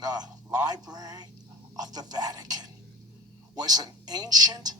in the Library of the Vatican was an ancient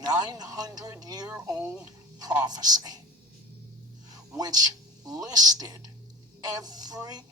900-year-old prophecy which listed every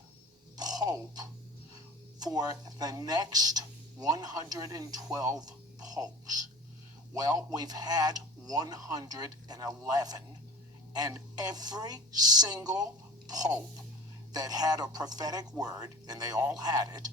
pope for the next 112 popes. Well, we've had 111, and every single pope that had a prophetic word, and they all had it,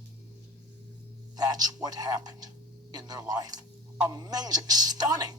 that's what happened in their life. Amazing, stunning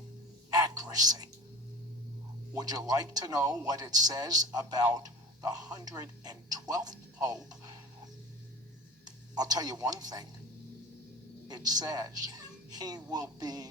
accuracy. Would you like to know what it says about the 112th Pope? I'll tell you one thing. It says he will be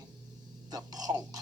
the Pope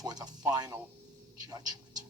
for the final judgment.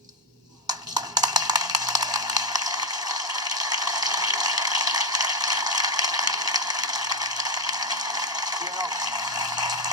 You know,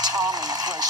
Tom and Chris,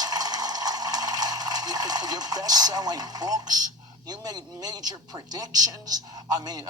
your best-selling books, you made major predictions. I mean,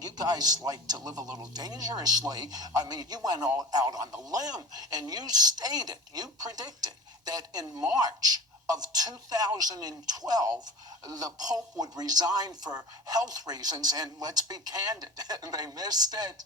you guys like to live a little dangerously. I mean, you went all out on the limb, and you stated, you predicted that in March of 2012, the Pope would resign for health reasons, and let's be candid, they missed it.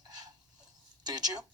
Did you?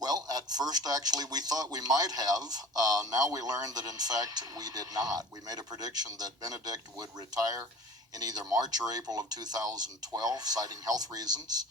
Well, at first, actually, we thought we might have. Now we learned that, in fact, we did not. We made a prediction that Benedict would retire in either March or April of 2012, citing health reasons.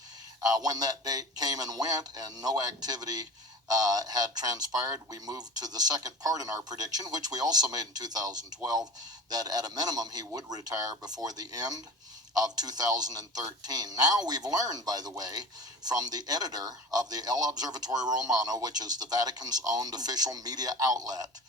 When that date came and went and no activity had transpired, we moved to the second part in our prediction, which we also made in 2012, that at a minimum he would retire before the end of 2013. Now we've learned, by the way, from the editor of the El Observatorio Romano, which is the Vatican's owned official media outlet,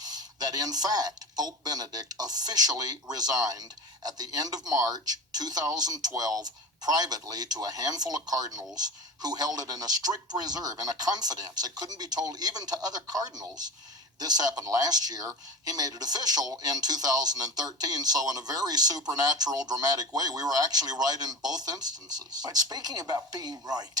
that in fact Pope Benedict officially resigned at the end of March 2012 privately to a handful of cardinals who held it in a strict reserve, in a confidence. It couldn't be told even to other cardinals. This happened last year. He made it official in 2013, so in a very supernatural, dramatic way, we were actually right in both instances. But speaking about being right,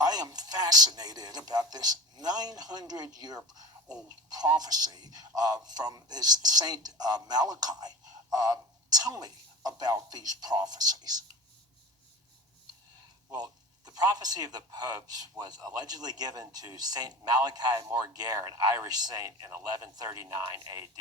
I am fascinated about this 900-year-old prophecy from this Saint Malachi. Tell me about these prophecies. Well, the prophecy of the popes was allegedly given to Saint Malachi Morgare, an Irish saint, in 1139 AD.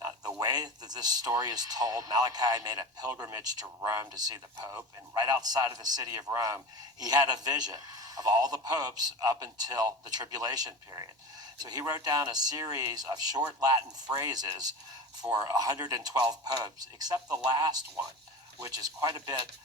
Now, the way that this story is told, Malachi made a pilgrimage to Rome to see the Pope, and right outside of the city of Rome, he had a vision of all the popes up until the tribulation period. So he wrote down a series of short Latin phrases for 112 popes, except the last one, which is quite a bit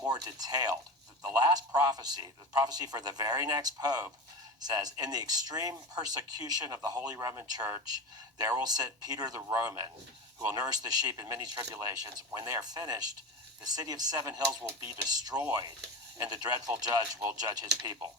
more detailed. The last prophecy, the prophecy for the very next pope, says, "In the extreme persecution of the Holy Roman Church, there will sit Peter the Roman, who will nourish the sheep in many tribulations. When they are finished, the city of Seven Hills will be destroyed, and the dreadful judge will judge his people."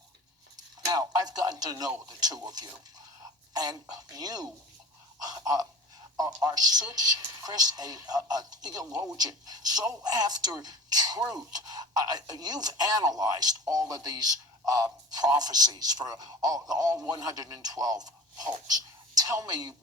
Now, I've gotten to know the two of you, and you are such, Chris, a theologian, so after truth. You've analyzed all of these prophecies for all 112 popes. Tell me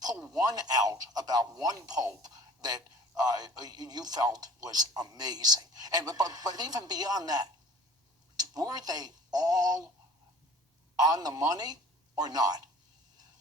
pull one out about one pope that you felt was amazing. But even beyond that, were they all on the money or not?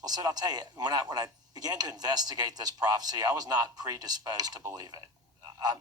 Well, Sid, I'll tell you, when I began to investigate this prophecy, I was not predisposed to believe it.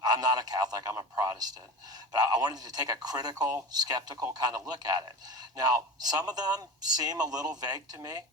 I'm not a Catholic, I'm a Protestant, but I wanted to take a critical, skeptical kind of look at it. Now, some of them seem a little vague to me.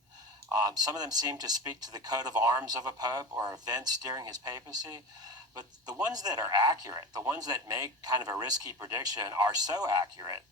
Some of them seem to speak to the coat of arms of a pope or events during his papacy, but the ones that are accurate, the ones that make kind of a risky prediction, are so accurate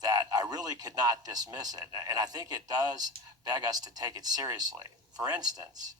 that I really could not dismiss it, and I think it does beg us to take it seriously. For instance,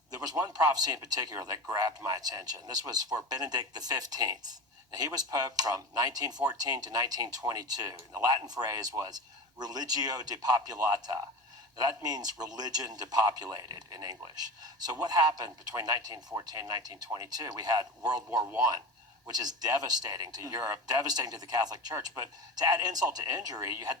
there was one prophecy in particular that grabbed my attention. This was for Benedict XV. Now, he was pope from 1914 to 1922. And the Latin phrase was religio depopulata. Now, that means religion depopulated in English. So what happened between 1914 and 1922? We had World War I, which is devastating to Europe, devastating to the Catholic Church. But to add insult to injury, you had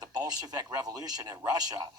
the Bolshevik Revolution in Russia,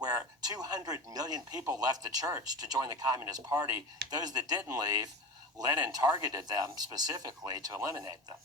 where 200 million people left the church to join the Communist Party. Those that didn't leave, Lenin targeted them specifically to eliminate them.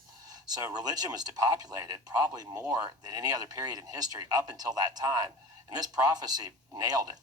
So religion was depopulated probably more than any other period in history up until that time. And this prophecy nailed it.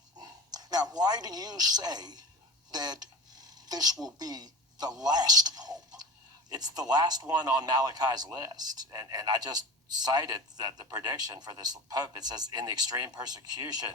Now, why do you say that this will be the last pope? It's the last one on Malachi's list. And I just cited the prediction for this pope. It says, in the extreme persecution,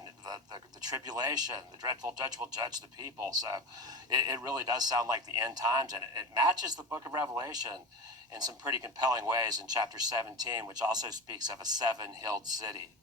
the tribulation, the dreadful judge will judge the people. So it really does sound like the end times. And it matches the book of Revelation in some pretty compelling ways in chapter 17, which also speaks of a seven-hilled city.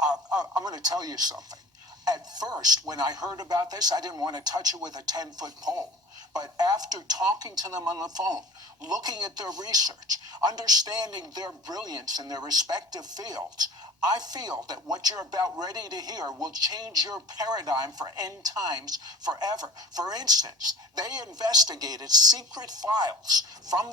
I'm going to tell you something. At first, when I heard about this, I didn't want to touch it with a 10-foot pole. But after talking to them on the phone, looking at their research, understanding their brilliance in their respective fields, I feel that what you're about ready to hear will change your paradigm for end times forever. For instance, they investigated secret files from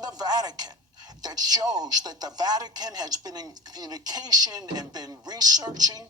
the Vatican that shows that the Vatican has been in communication and been researching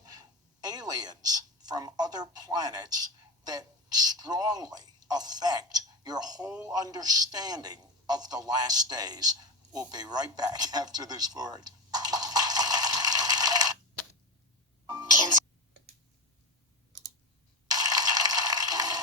aliens from other planets that strongly affect your whole understanding of the last days. We'll be right back after this word.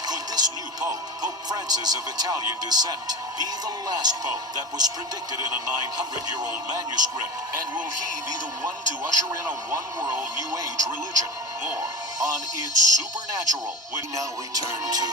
Could this new pope, Pope Francis of Italian descent, be the last pope that was predicted in a 900-year-old manuscript? And will he be the one to usher in a one-world New Age religion? More on It's Supernatural. We now return to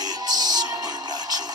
It's Supernatural.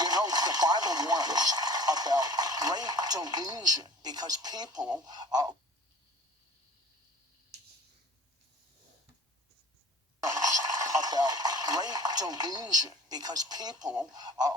You know, the Bible warns about great delusion because people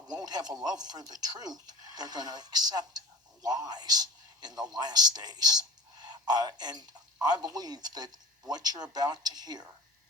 won't have a love for the truth. They're going to accept lies in the last days. And I believe that what you're about to hear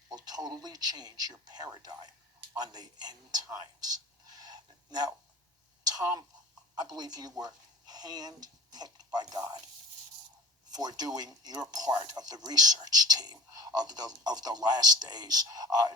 will totally change your paradigm on the end times. Now, Tom, I believe you were handpicked by God for doing your part of the research team of the last days.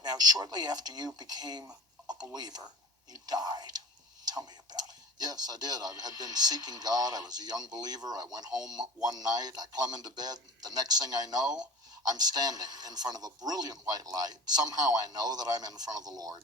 Now, shortly after you became a believer, you died. Tell me about it. Yes, I did. I had been seeking God. I was a young believer. I went home one night. I climbed into bed. The next thing I know, I'm standing in front of a brilliant white light. Somehow I know that I'm in front of the Lord.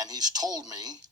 And he's told me,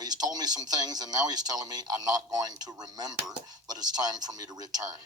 he's told me some things, and now he's telling me I'm not going to remember, but it's time for me to return.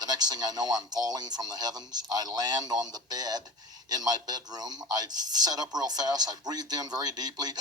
The next thing I know, I'm falling from the heavens. I land on the bed in my bedroom. I sat up real fast. I breathed in very deeply,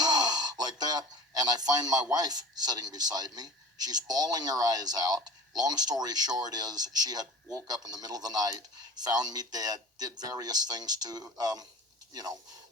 like that. And I find my wife sitting beside me. She's bawling her eyes out. Long story short is she had woke up in the middle of the night, found me dead, did various things to,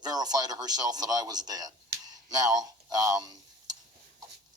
verify to herself that I was dead. Now,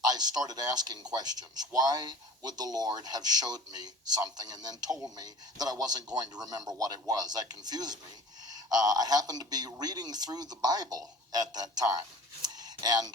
I started asking questions. Why would the Lord have showed me something and then told me that I wasn't going to remember what it was? That confused me. I happened to be reading through the Bible at that time and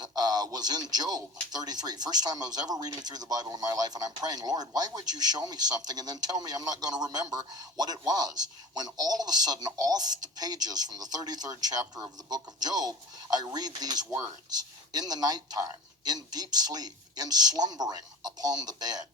was in Job 33. First time I was ever reading through the Bible in my life, and I'm praying, Lord, why would you show me something and then tell me I'm not going to remember what it was? When all of a sudden, off the pages from the 33rd chapter of the book of Job, I read these words: in the nighttime, in deep sleep, in slumbering upon the bed,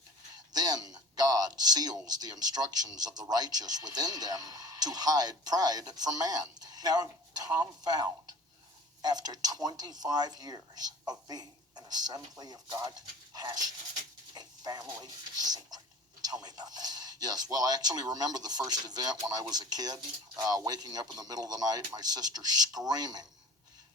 then God seals the instructions of the righteous within them to hide pride from man. Now, Tom found, after 25 years of being an Assembly of God pastor, a family secret. Tell me about that. Yes, well, I actually remember the first event when I was a kid, waking up in the middle of the night, my sister screaming,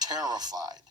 terrified.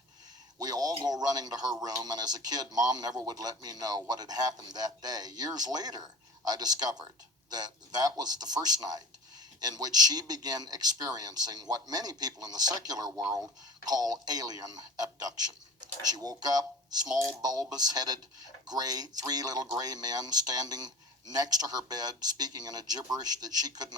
We all go running to her room, and as a kid, Mom never would let me know what had happened that day. Years later, I discovered that that was the first night in which she began experiencing what many people in the secular world call alien abduction. She woke up, small, bulbous-headed, three little gray men standing next to her bed, speaking in a gibberish that she couldn't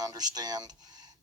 understand,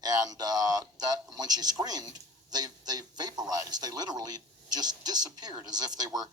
and that when she screamed, they vaporized. They literally just disappeared as if they were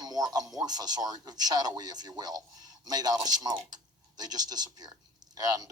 more amorphous or shadowy, if you will, made out of smoke. They just disappeared. And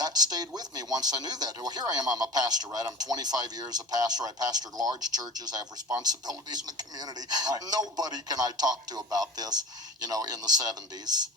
that stayed with me once I knew that. Well, here I am, I'm a pastor, right? I'm 25 years a pastor. I pastored large churches, I have responsibilities in the community. Right. Nobody can I talk to about this, in the 70s.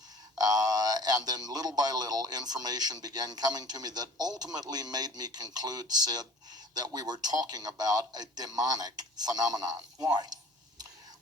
And then little by little, information began coming to me that ultimately made me conclude, Sid, that we were talking about a demonic phenomenon. Why?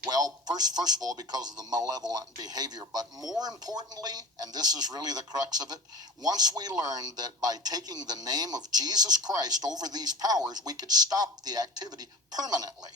Well, first of all, because of the malevolent behavior, but more importantly, and this is really the crux of it, once we learned that by taking the name of Jesus Christ over these powers, we could stop the activity permanently.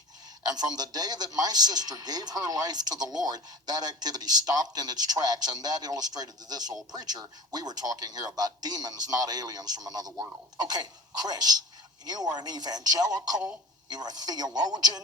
And from the day that my sister gave her life to the Lord, that activity stopped in its tracks, and that illustrated to this old preacher, we were talking here about demons, not aliens from another world. Okay, Chris, you are an evangelical. You're a theologian.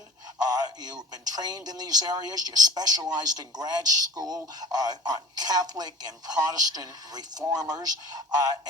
You've been trained in these areas. You specialized in grad school on Catholic and Protestant reformers.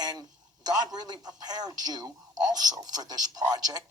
And God really prepared you also for this project.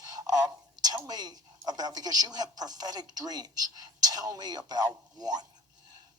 Tell me about, because you have prophetic dreams, tell me about one.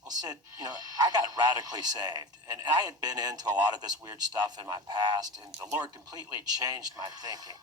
Well, Sid, I got radically saved, and I had been into a lot of this weird stuff in my past, and the Lord completely changed my thinking.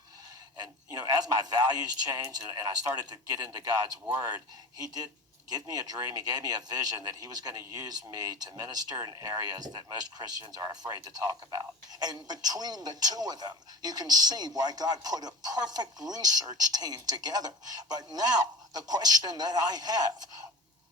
And, as my values changed and I started to get into God's Word, He did give me a dream. He gave me a vision that He was going to use me to minister in areas that most Christians are afraid to talk about. And between the two of them, you can see why God put a perfect research team together. But now, the question that I have,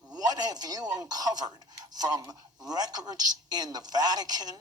what have you uncovered from records in the Vatican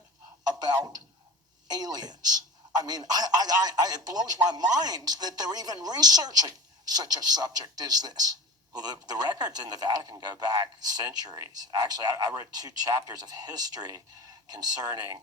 about aliens? I mean, it blows my mind that they're even researching such a subject as this. Well, the records in the Vatican go back centuries. Actually, I wrote 2 chapters of history concerning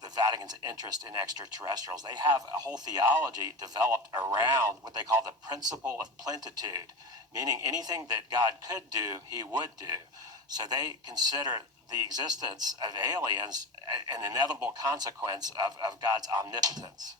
the Vatican's interest in extraterrestrials. They have a whole theology developed around what they call the principle of plenitude, meaning anything that God could do, He would do. So they consider the existence of aliens an inevitable consequence of God's omnipotence.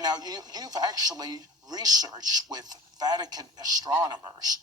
Now, you've actually researched with Vatican astronomers.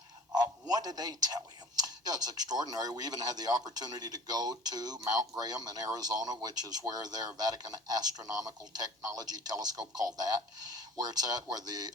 What did they tell you? Yeah, it's extraordinary. We even had the opportunity to go to Mount Graham in Arizona, which is where their Vatican Astronomical Technology Telescope, called that, where it's at, where the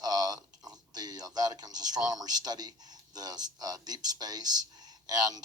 Vatican's astronomers study the deep space. And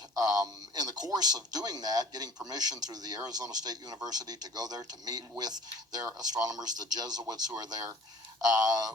in the course of doing that, getting permission through the Arizona State University to go there to meet with their astronomers, the Jesuits who are there,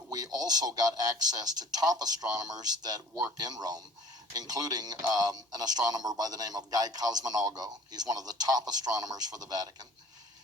we also got access to top astronomers that work in Rome, including an astronomer by the name of Guy Cosmonago. He's one of the top astronomers for the Vatican.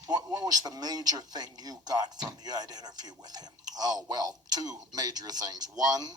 What was the major thing you got from that interview with him? Oh, well, 2 major things. One,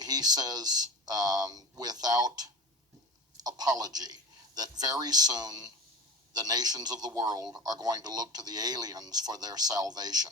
he says without apology that very soon the nations of the world are going to look to the aliens for their salvation.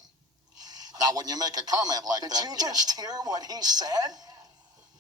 Now, when you make a comment like that... Did you just hear what he said?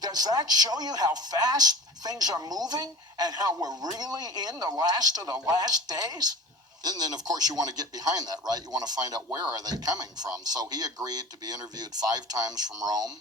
Does that show you how fast things are moving and how we're really in the last of the last days? And then, of course, you want to get behind that, right? You want to find out where are they coming from. So he agreed to be interviewed 5 times from Rome.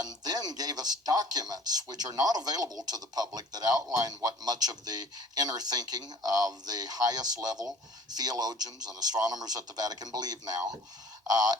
And then gave us documents which are not available to the public that outline what much of the inner thinking of the highest level theologians and astronomers at the Vatican believe now,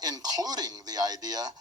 including the idea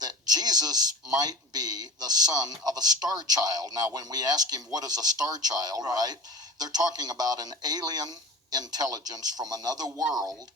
that Jesus might be the son of a star child. Now, when we ask him what is a star child, right, they're talking about an alien intelligence from another world,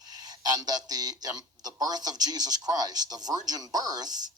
and that the birth of Jesus Christ, the virgin birth,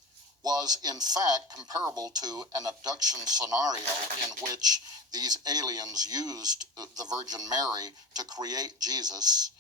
was in fact comparable to an abduction scenario in which these aliens used the Virgin Mary to create Jesus.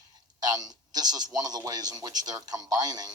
And this is one of the ways in which they're combining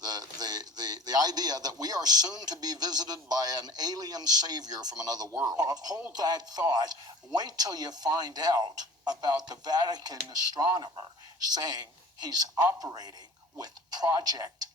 the idea that we are soon to be visited by an alien savior from another world. Hold that thought. Wait till you find out about the Vatican astronomer saying he's operating with Project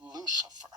Lucifer.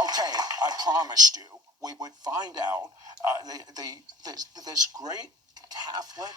Okay, I promised you we would find out this great Catholic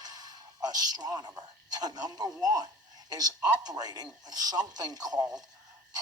astronomer, the number one, is operating with something called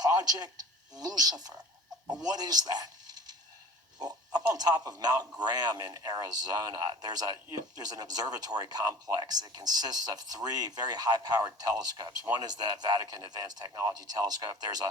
Project Lucifer. What is that? Well, up on top of Mount Graham in Arizona, there's an observatory complex that consists of 3 very high-powered telescopes. One is the Vatican Advanced Technology Telescope. There's a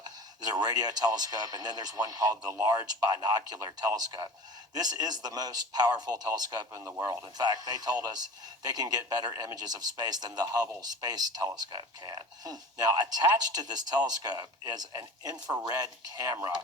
radio telescope, and then there's one called the Large Binocular Telescope. This is the most powerful telescope in the world. In fact, they told us they can get better images of space than the Hubble Space Telescope can. Now, attached to this telescope is an infrared camera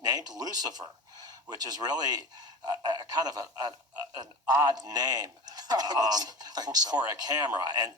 named Lucifer, which is really a kind of an odd name for a camera. And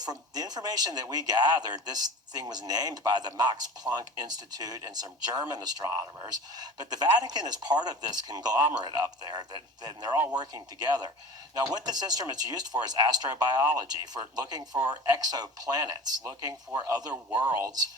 from the information that we gathered, this thing was named by the Max Planck Institute and some German astronomers. But the Vatican is part of this conglomerate up there, that they're all working together. Now, what this instrument's used for is astrobiology, for looking for exoplanets, looking for other worlds.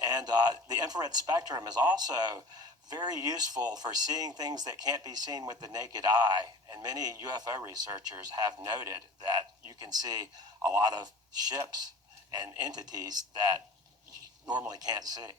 And the infrared spectrum is also very useful for seeing things that can't be seen with the naked eye. And many UFO researchers have noted that you can see a lot of ships and entities that you normally can't see.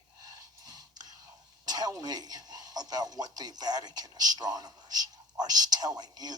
Tell me about what the Vatican astronomers are telling you,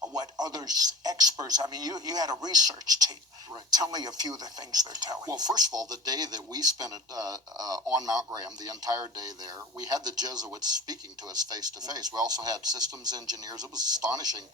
or what others, experts, I mean, you had a research team. Right. Tell me a few of the things they're telling you. Well, first of all, the day that we spent it on Mount Graham, the entire day there, we had the Jesuits speaking to us face to face. We also had systems engineers. It was astonishing,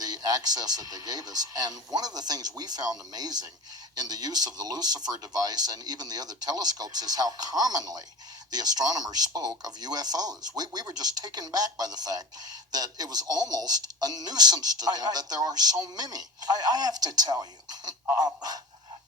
the access that they gave us. And one of the things we found amazing in the use of the Lucifer device and even the other telescopes is how commonly the astronomers spoke of UFOs. We were just taken back by the fact that it was almost a nuisance to them that there are so many. I have to tell you,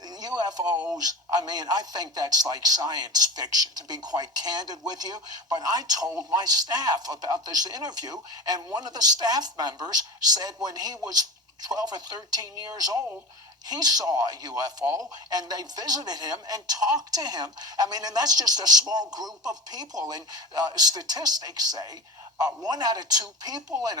UFOs, I mean, I think that's like science fiction, to be quite candid with you. But I told my staff about this interview, and one of the staff members said when he was 12 or 13 years old, he saw a UFO, and they visited him and talked to him. I mean, and that's just a small group of people. And statistics say 1 out of 2 people in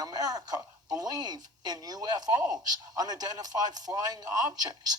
America believe in UFOs, unidentified flying objects.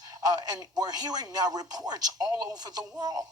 And we're hearing now reports all over the world.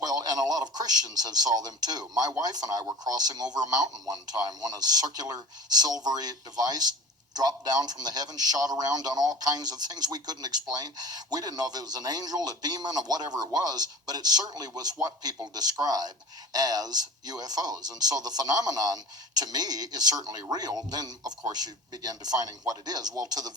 Well, and a lot of Christians have saw them too. My wife and I were crossing over a mountain one time when a circular silvery device dropped down from the heavens, shot around, done all kinds of things we couldn't explain. We didn't know if it was an angel, a demon, or whatever it was, but it certainly was what people describe as UFOs. And so the phenomenon, to me, is certainly real. Then, of course, you begin defining what it is. Well, to the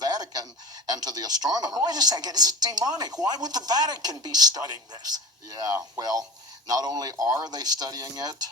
Vatican and to the astronomers... But wait a second, it's demonic. Why would the Vatican be studying this? Yeah, well... Not only are they studying it,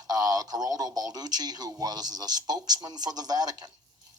Geraldo Balducci, who was the spokesman for the Vatican,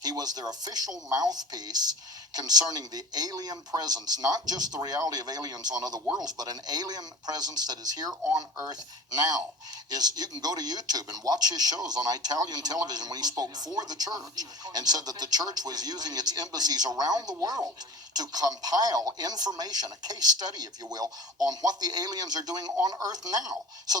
he was their official mouthpiece concerning the alien presence, not just the reality of aliens on other worlds, but an alien presence that is here on Earth now. You can go to YouTube and watch his shows on Italian television when he spoke for the church and said that the church was using its embassies around the world to compile information, a case study, if you will, on what the aliens are doing on Earth now. So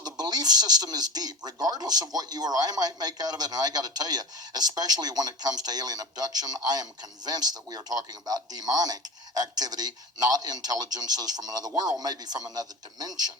the belief system is deep, regardless of what you or I might make out of it. And I got to tell you, especially when it comes to alien abduction, I am convinced that we are talking about demonic activity, not intelligences from another world, maybe from another dimension.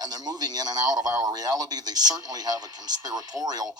And they're moving in and out of our reality. They certainly have a conspiratorial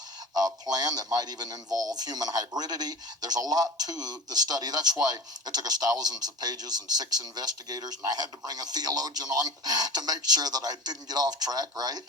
plan that might even involve human hybridity. There's a lot to the study. That's why it took us thousands of pages and 6 investigators, and I had to bring a theologian on to make sure that I didn't get off track, right?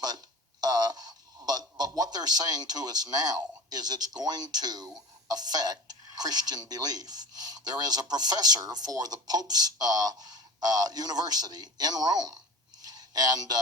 But what they're saying to us now is it's going to affect Christian belief. There is a professor for the Pope's University in Rome, and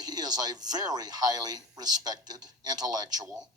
he is a very highly respected intellectual.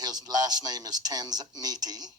His last name is Tanzaniti,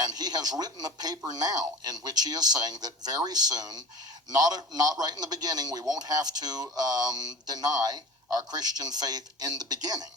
and he has written a paper now in which he is saying that very soon, not right in the beginning, we won't have to deny our Christian faith in the beginning.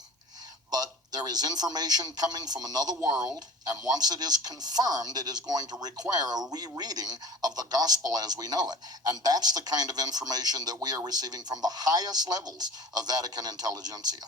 But there is information coming from another world, and once it is confirmed, it is going to require a rereading of the gospel as we know it. And that's the kind of information that we are receiving from the highest levels of Vatican intelligentsia.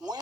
We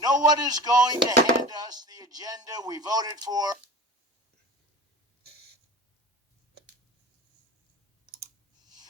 know what is going to hand us the agenda we voted for.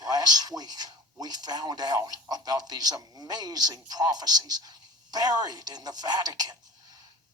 Last week, we found out about these amazing prophecies buried in the Vatican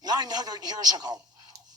900 years ago,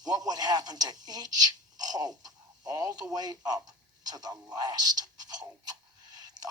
what would happen to each pope all the way up to the last pope?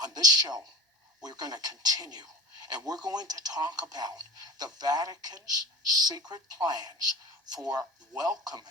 On this show, we're going to continue, and we're going to talk about the Vatican's secret plans for welcoming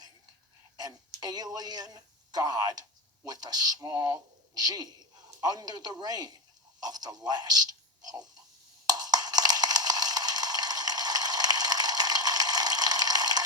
an alien God with a small g under the reign of the last pope.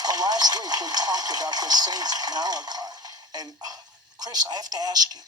Well, last week we talked about the Saint Malachi. And Chris, I have to ask you,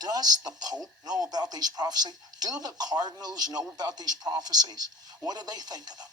does the Pope know about these prophecies? Do the cardinals know about these prophecies? What do they think of them?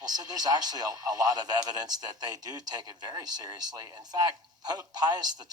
Well, so there's actually a lot of evidence that they do take it very seriously. In fact, Pope Pius XII,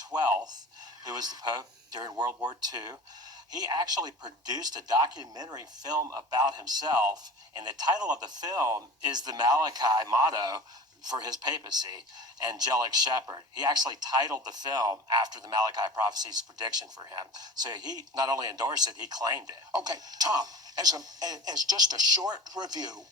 who was the Pope during World War II, he actually produced a documentary film about himself, and the title of the film is the Malachi motto for his papacy, Angelic Shepherd. He actually titled the film after the Malachi prophecy's prediction for him. So he not only endorsed it, he claimed it. Okay, Tom, as just a short review,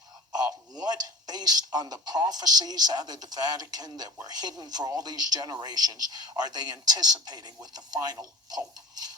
what, based on the prophecies out of the Vatican that were hidden for all these generations, are they anticipating with the final pope?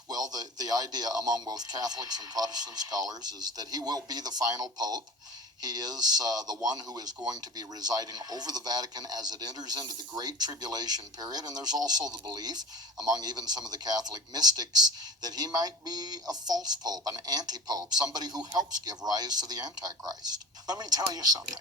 Well, the idea among both Catholics and Protestant scholars is that he will be the final pope. He is the one who is going to be residing over the Vatican as it enters into the Great Tribulation period. And there's also the belief among even some of the Catholic mystics that he might be a false pope, an anti-pope, somebody who helps give rise to the Antichrist. Let me tell you something.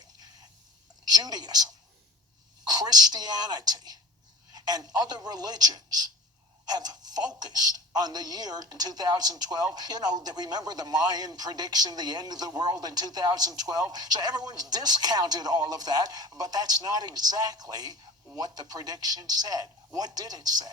Judaism, Christianity, and other religions have focused on the year 2012. You know, remember the Mayan prediction, the end of the world in 2012? So everyone's discounted all of that, but that's not exactly what the prediction said. What did it say?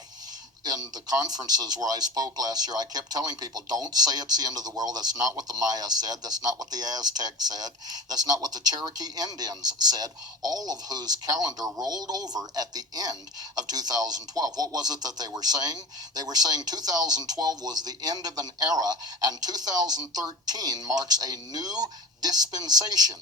In the conferences where I spoke last year, I kept telling people, don't say it's the end of the world. That's not what the Maya said. That's not what the Aztecs said. That's not what the Cherokee Indians said, all of whose calendar rolled over at the end of 2012. What was it that they were saying? They were saying 2012 was the end of an era, and 2013 marks a new dispensation.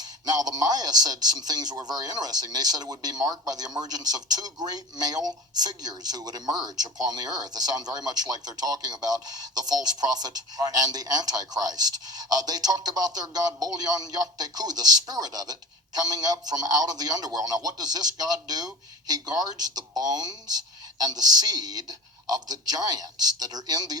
Now, the Maya said some things that were very interesting. They said it would be marked by the emergence of two great male figures who would emerge upon the earth. They sound very much like they're talking about the false prophet and the Antichrist. They talked about their god Bolyon Yakteku, the spirit of it, coming up from out of the underworld. Now, what does this god do? He guards the bones and the seed of the giants that are in the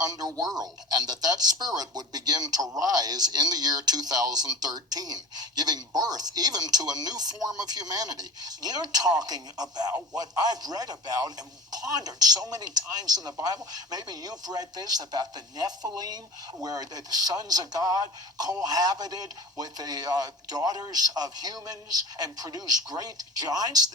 underworld, and that spirit would begin to rise in the year 2013, giving birth even to a new form of humanity. You're talking about what I've read about and pondered so many times in the Bible. Maybe you've read this about the Nephilim, where the sons of God cohabited with the daughters of humans and produced great giants.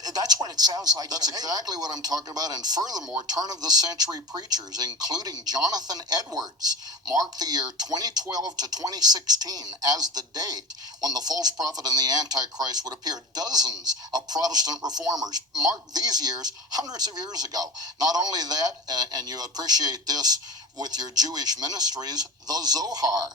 That's what it sounds like. That's to me. exactly what I'm talking about. And furthermore, turn of the century preachers, including Jonathan Edwards, marked the year 2012 to 2016 as the date when the false prophet and the Antichrist would appear. Dozens of Protestant reformers marked these years hundreds of years ago. Not only that, and you appreciate this with your Jewish ministries, the Zohar,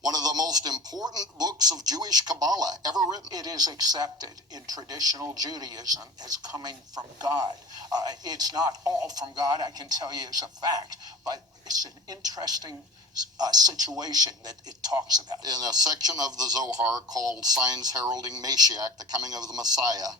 one of the most important books of Jewish Kabbalah ever written. It is accepted in traditional Judaism as coming from God. It's not all from God, I can tell you as a fact, but it's an interesting situation that it talks about. In a section of the Zohar called Signs Heralding Mashiach, the Coming of the Messiah,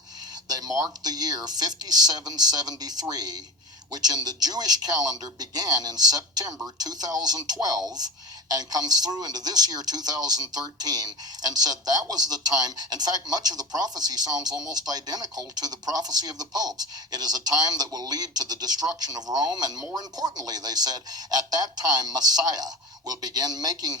they marked the year 5773, which in the Jewish calendar began in September 2012 and comes through into this year 2013, and said that was the time. In fact, much of the prophecy sounds almost identical to the prophecy of the popes. It is a time that will lead to the destruction of Rome, and more importantly, they said, at that time Messiah will begin making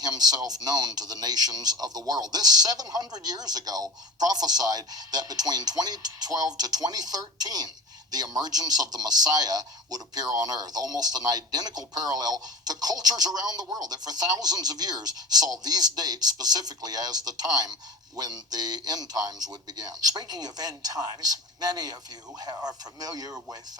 himself known to the nations of the world. This 700 years ago prophesied that between 2012 to 2013, the emergence of the Messiah would appear on earth, almost an identical parallel to cultures around the world that for thousands of years saw these dates specifically as the time when the end times would begin. Speaking of end times, many of you are familiar with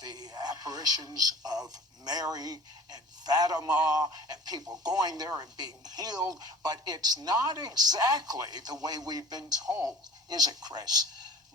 the apparitions of Mary and Fatima and people going there and being healed, but it's not exactly the way we've been told, is it, Chris?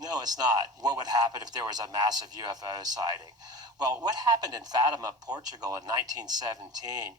No, it's not. What would happen if there was a massive UFO sighting? Well, what happened in Fatima, Portugal in 1917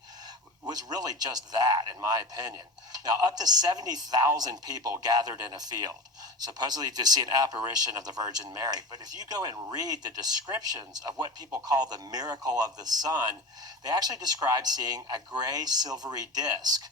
was really just that, in my opinion. Now, up to 70,000 people gathered in a field, supposedly to see an apparition of the Virgin Mary. But if you go and read the descriptions of what people call the miracle of the sun, they actually describe seeing a gray, silvery disc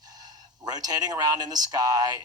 rotating around in the sky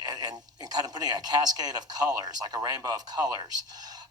and kind of putting a cascade of colors, like a rainbow of colors.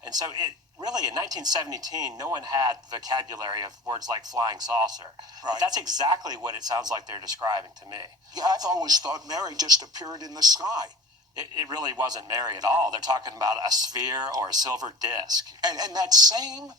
And so it really, in 1917, no one had vocabulary of words like flying saucer. Right. But that's exactly what it sounds like they're describing to me. Yeah, I've always thought Mary just appeared in the sky. It really wasn't Mary at all. They're talking about a sphere or a silver disc. And that same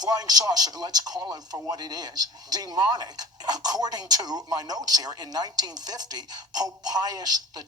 flying saucer, let's call it for what it is, demonic. According to my notes here, in 1950, Pope Pius XII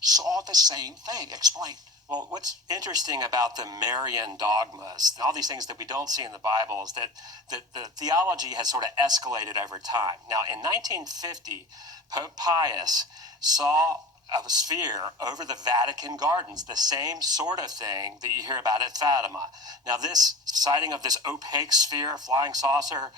saw the same thing. Explain. Well, what's interesting about the Marian dogmas, and all these things that we don't see in the Bible, is that the theology has sort of escalated over time. Now, in 1950, Pope Pius saw a sphere over the Vatican gardens, the same sort of thing that you hear about at Fatima. Now, this sighting of this opaque sphere, flying saucer,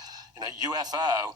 UFO,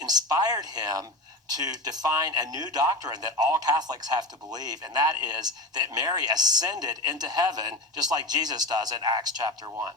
inspired him to define a new doctrine that all Catholics have to believe, and that is that Mary ascended into heaven just like Jesus does in Acts chapter 1.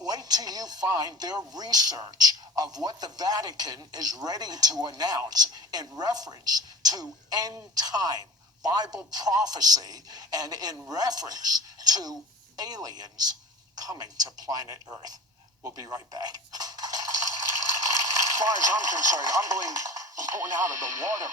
Wait till you find their research of what the Vatican is ready to announce in reference to end time Bible prophecy and in reference to aliens coming to planet Earth. We'll be right back. As far as I'm concerned, I'm being blown out of the water,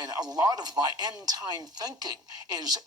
and a lot of my end time thinking is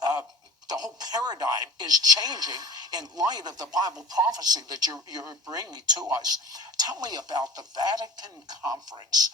the whole paradigm is changing in light of the Bible prophecy that you're bringing to us. Tell me about the Vatican Conference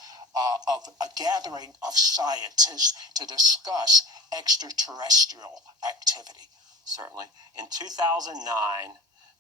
of a gathering of scientists to discuss extraterrestrial activity. Certainly. In 2009,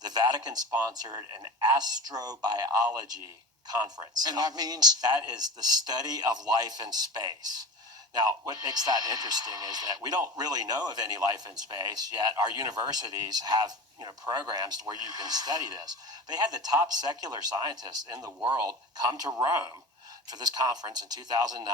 the Vatican sponsored an astrobiology conference. And that means? That is the study of life in space. Now, what makes that interesting is that we don't really know of any life in space, yet our universities have programs where you can study this. They had the top secular scientists in the world come to Rome for this conference in 2009.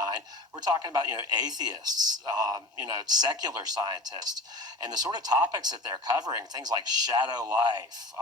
We're talking about, atheists, secular scientists, and the sort of topics that they're covering, things like shadow life,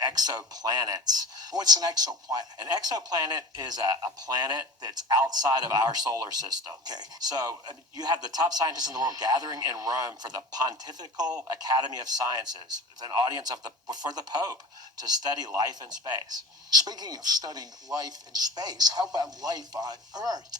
exoplanets. What's an exoplanet? An exoplanet is a planet that's outside of our solar system. Okay. So you have the top scientists in the world gathering in Rome for the Pontifical Academy of Sciences, an audience for the Pope to study life in space. Speaking of studying life in space, how about life on Earth?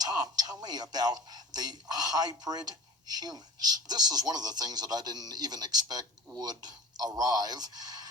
Tom, tell me about the hybrid humans. This is one of the things that I didn't even expect would arrive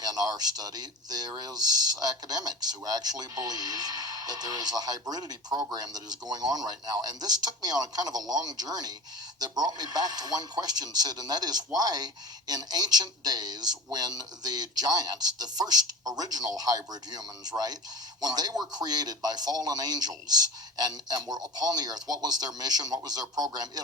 in our study. There is academics who actually believe that there is a hybridity program that is going on right now. And this took me on a kind of a long journey that brought me back to one question, Sid, and that is why in ancient days when the giants, the first original hybrid humans, right, when they were created by fallen angels and were upon the earth, what was their mission, what was their program? It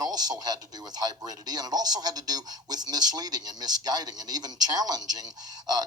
also had to do with hybridity, and it also had to do with misleading and misguiding and even challenging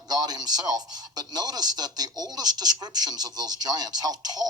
God himself. But notice that the oldest descriptions of those giants, how tall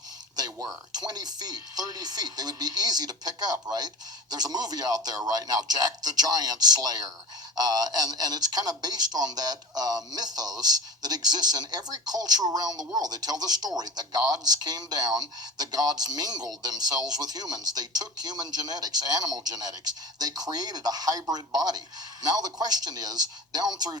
they were, 20 feet, 30 feet. They would be easy to pick up, right? There's a movie out there right now, Jack the Giant Slayer, and it's kind of based on that mythos that exists in every culture around the world. They tell the story. The gods came down. The gods mingled themselves with humans. They took human genetics, animal genetics. They created a hybrid body. Now the question is, down through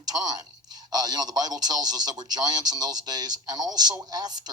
time, the Bible tells us there were giants in those days and also after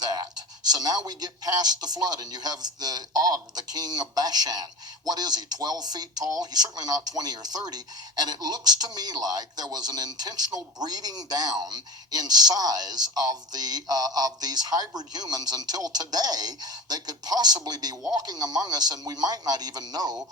that. So now we get past the flood, and you have the Og, the king of Bashan. What is he, 12 feet tall? He's certainly not 20 or 30, and it looks to me like there was an intentional breeding down in size of these hybrid humans until today they could possibly be walking among us, and we might not even know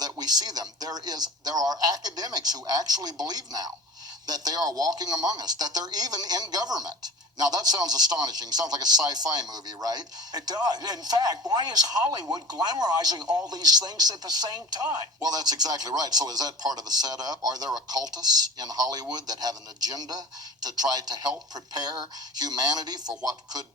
that we see them. There are academics who actually believe now that they are walking among us, that they're even in government. Now, that sounds astonishing. Sounds like a sci-fi movie, right? It does. In fact, why is Hollywood glamorizing all these things at the same time? Well, that's exactly right. So is that part of the setup? Are there occultists in Hollywood that have an agenda to try to help prepare humanity for what could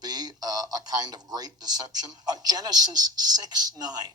be a kind of great deception? Genesis 6:9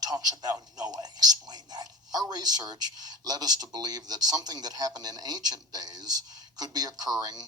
talks about Noah. Explain that. Our research led us to believe that something that happened in ancient days could be occurring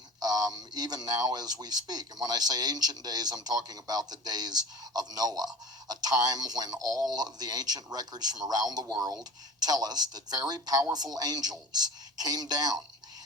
even now as we speak. And when I say ancient days, I'm talking about the days of Noah, a time when all of the ancient records from around the world tell us that very powerful angels came down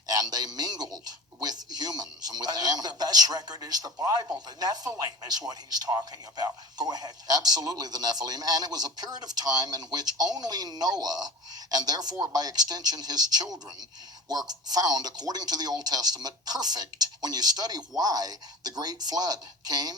and they mingled with humans and with animals. The best record is the Bible. The Nephilim is what he's talking about. Go ahead. Absolutely, the Nephilim. And it was a period of time in which only Noah, and therefore by extension his children, were found, according to the Old Testament, perfect. When you study why the great flood came,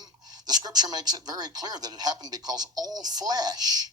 the scripture makes it very clear that it happened because all flesh,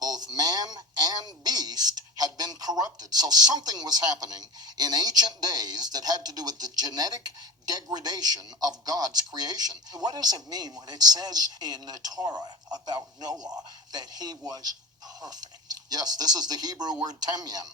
both man and beast, had been corrupted. So something was happening in ancient days that had to do with the genetic degradation of God's creation. What does it mean when it says in the Torah about Noah that he was perfect? Yes, this is the Hebrew word tamim.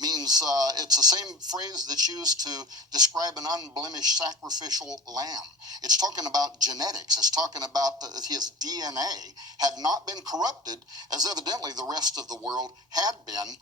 Means it's the same phrase that's used to describe an unblemished sacrificial lamb. It's talking about genetics. It's talking about his DNA had not been corrupted, as evidently the rest of the world had been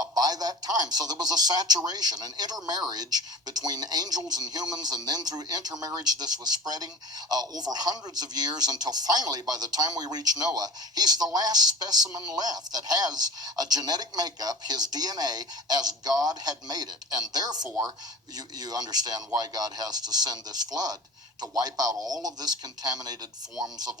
by that time. So there was a saturation, an intermarriage between angels and humans, and then through intermarriage this was spreading over hundreds of years until finally, by the time we reach Noah, he's the last specimen left that has a genetic makeup, his DNA, as God had made it. And therefore, you understand why God has to send this flood to wipe out all of this contaminated forms of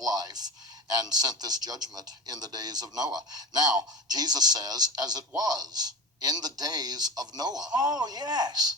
life, and sent this judgment in the days of Noah. Now, Jesus says, as it was in the days of Noah. Oh, yes.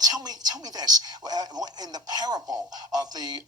Tell me this. In the parable of the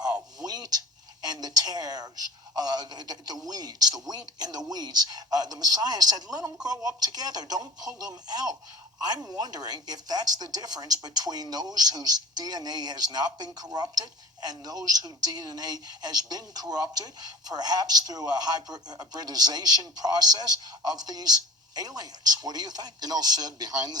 wheat and the tares, the weeds, the wheat and the weeds, the Messiah said, let them grow up together. Don't pull them out. I'm wondering if that's the difference between those whose DNA has not been corrupted and those whose DNA has been corrupted, perhaps through a hybridization process of these aliens. What do you think? You know, Sid, behind the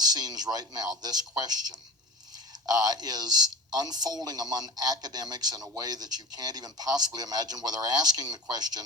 scenes right now, this question is unfolding among academics in a way that you can't even possibly imagine, where they're asking the question,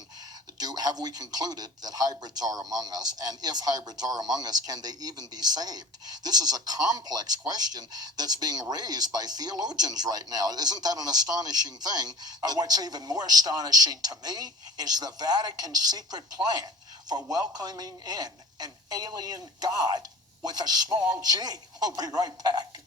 have we concluded that hybrids are among us? And if hybrids are among us, can they even be saved? This is a complex question that's being raised by theologians right now. Isn't that an astonishing thing? What's even more astonishing to me is the Vatican secret plan for welcoming in an alien God with a small g. We'll be right back.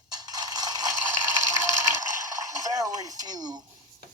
Very few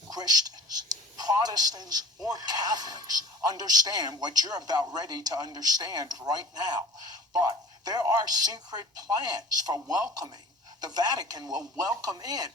Christians, Protestants, or Catholics understand what you're about ready to understand right now. But there are secret plans for welcoming. The Vatican will welcome in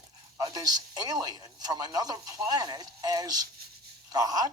this alien from another planet as God.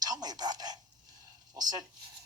Tell me about that. Well, Sid,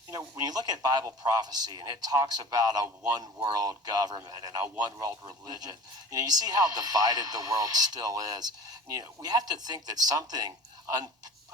you know, when you look at Bible prophecy and it talks about a one world government and a one world religion, you know, you see how divided the world still is. And, you know, we have to think that something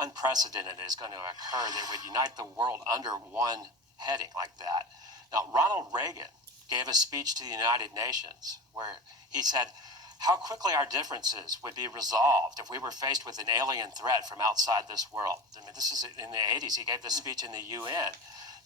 unprecedented is going to occur that would unite the world under one heading like that. Now, Ronald Reagan gave a speech to the United Nations where he said how quickly our differences would be resolved if we were faced with an alien threat from outside this world. I mean, this is in the 80s. He gave this speech in the UN.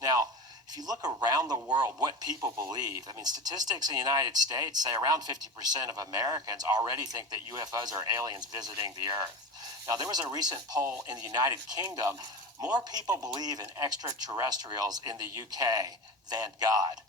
Now, if you look around the world, what people believe, I mean, statistics in the United States say around 50% of Americans already think that UFOs are aliens visiting the Earth. Now, there was a recent poll in the United Kingdom. More people believe in extraterrestrials in the UK than God,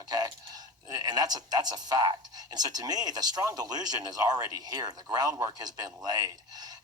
okay? And that's a fact. And so to me, the strong delusion is already here. The groundwork has been laid.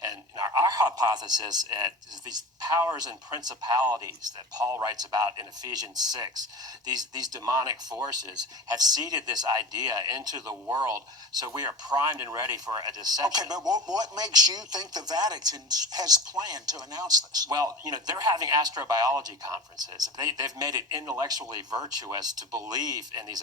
And our hypothesis is these powers and principalities that Paul writes about in Ephesians 6, these demonic forces have seeded this idea into the world, so we are primed and ready for a deception. Okay, but what makes you think the Vatican has planned to announce this? Well, they're having astrobiology conferences. They've made it intellectually virtuous to believe in these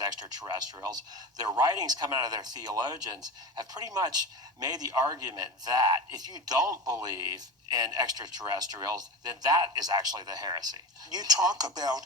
extraterrestrials. Their writings coming out of their theologians have pretty much made the argument that if you don't believe in extraterrestrials, then that is actually the heresy. You talk about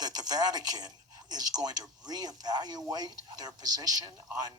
that the Vatican is going to reevaluate their position on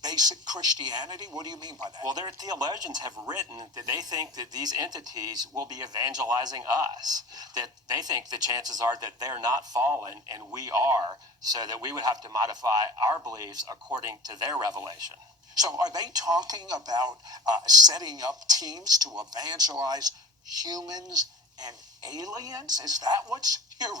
basic Christianity. What do you mean by that? Well, their theologians have written that they think that these entities will be evangelizing us, that they think the chances are that they're not fallen and we are, so that we would have to modify our beliefs according to their revelation. So are they talking about setting up teams to evangelize humans and aliens? Is that what you're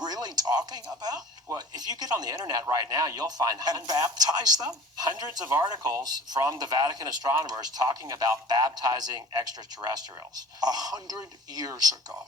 really talking about? Well, if you get on the internet right now, you'll find And baptize them? hundreds of articles from the Vatican astronomers talking about baptizing extraterrestrials. 100 years ago,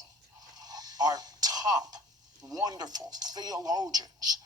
our top wonderful theologians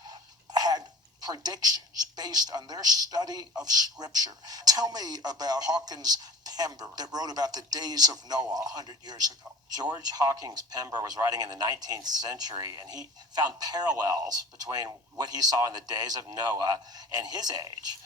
had predictions based on their study of Scripture. Tell me about Hawkins Pember that wrote about the days of Noah 100 years ago. George Hawkins Pember was writing in the 19th century, and he found parallels between what he saw in the days of Noah and his age.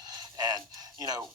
And,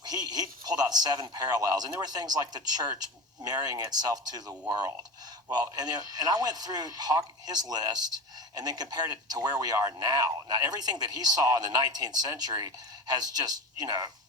he pulled out 7 parallels, and there were things like the church marrying itself to the world. Well, and I went through his list and then compared it to where we are now. Now, everything that he saw in the 19th century has just,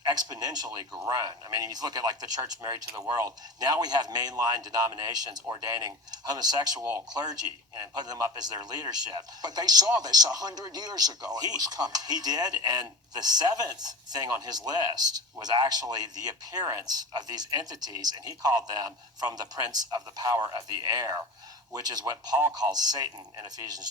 exponentially grown. I mean, if you look at like the church married to the world, now we have mainline denominations ordaining homosexual clergy and putting them up as their leadership. But they saw this 100 years ago. It was coming. He did, and the 7th thing on his list was actually the appearance of these entities, and he called them from the prince of the power of the air, which is what Paul calls Satan in Ephesians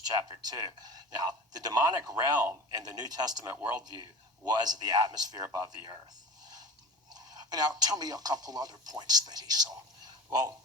chapter 2. Now, the demonic realm in the New Testament worldview was the atmosphere above the earth. Now, tell me a couple other points that he saw. Well,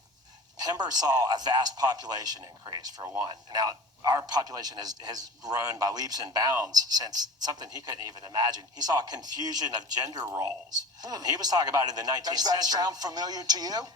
Pember saw a vast population increase, for one. Now, our population has grown by leaps and bounds since something he couldn't even imagine. He saw a confusion of gender roles. He was talking about it in the 19th Does that century. sound familiar to you?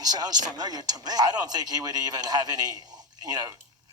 It sounds familiar to me. I don't think he would even have any,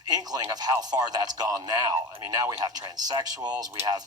inkling of how far that's gone now. I mean, now we have transsexuals, we have,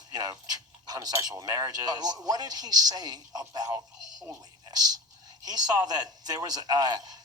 homosexual marriages. What did he say about holiness? He saw that there was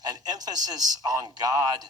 an emphasis on God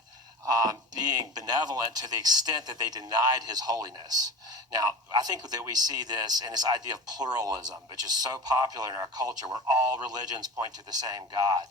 being benevolent to the extent that they denied his holiness. Now, I think that we see this in this idea of pluralism, which is so popular in our culture, where all religions point to the same God.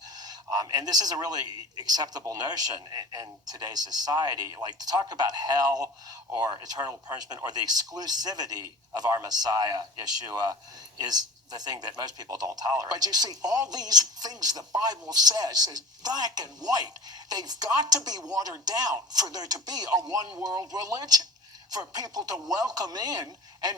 And this is a really acceptable notion in today's society. Like, to talk about hell or eternal punishment or the exclusivity of our Messiah, Yeshua, is the thing that most people don't tolerate. But you see, all these things the Bible says is black and white. They've got to be watered down for there to be a one-world religion, for people to welcome in an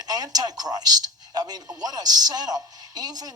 antichrist. I mean, what a setup. Even,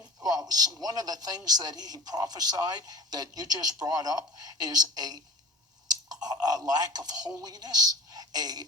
one of the things that he prophesied that you just brought up is a lack of holiness, a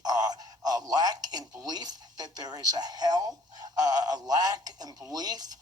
lack in belief that there is a hell, a lack in belief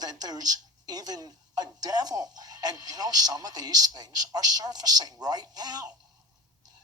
that there's even a devil. And, some of these things are surfacing right now.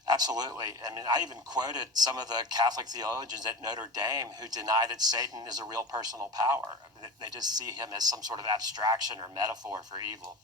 Absolutely. I mean, I even quoted some of the Catholic theologians at Notre Dame who deny that Satan is a real personal power. I mean, they just see him as some sort of abstraction or metaphor for evil.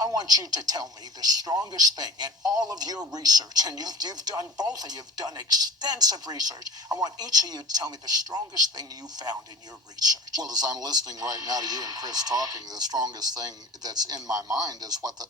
I want you to tell me the strongest thing in all of your research, and you've done, both of you have done extensive research. I want each of you to tell me the strongest thing you found in your research. Well, as I'm listening right now to you and Chris talking, the strongest thing that's in my mind is what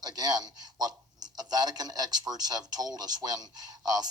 Vatican experts have told us. When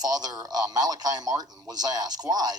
Father Malachi Martin was asked, why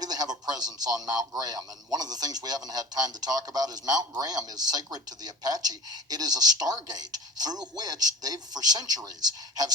do they have a presence on Mount Graham? And one of the things we haven't had time to talk about is Mount Graham is sacred to the Apache. It is a stargate through which they've, for centuries, have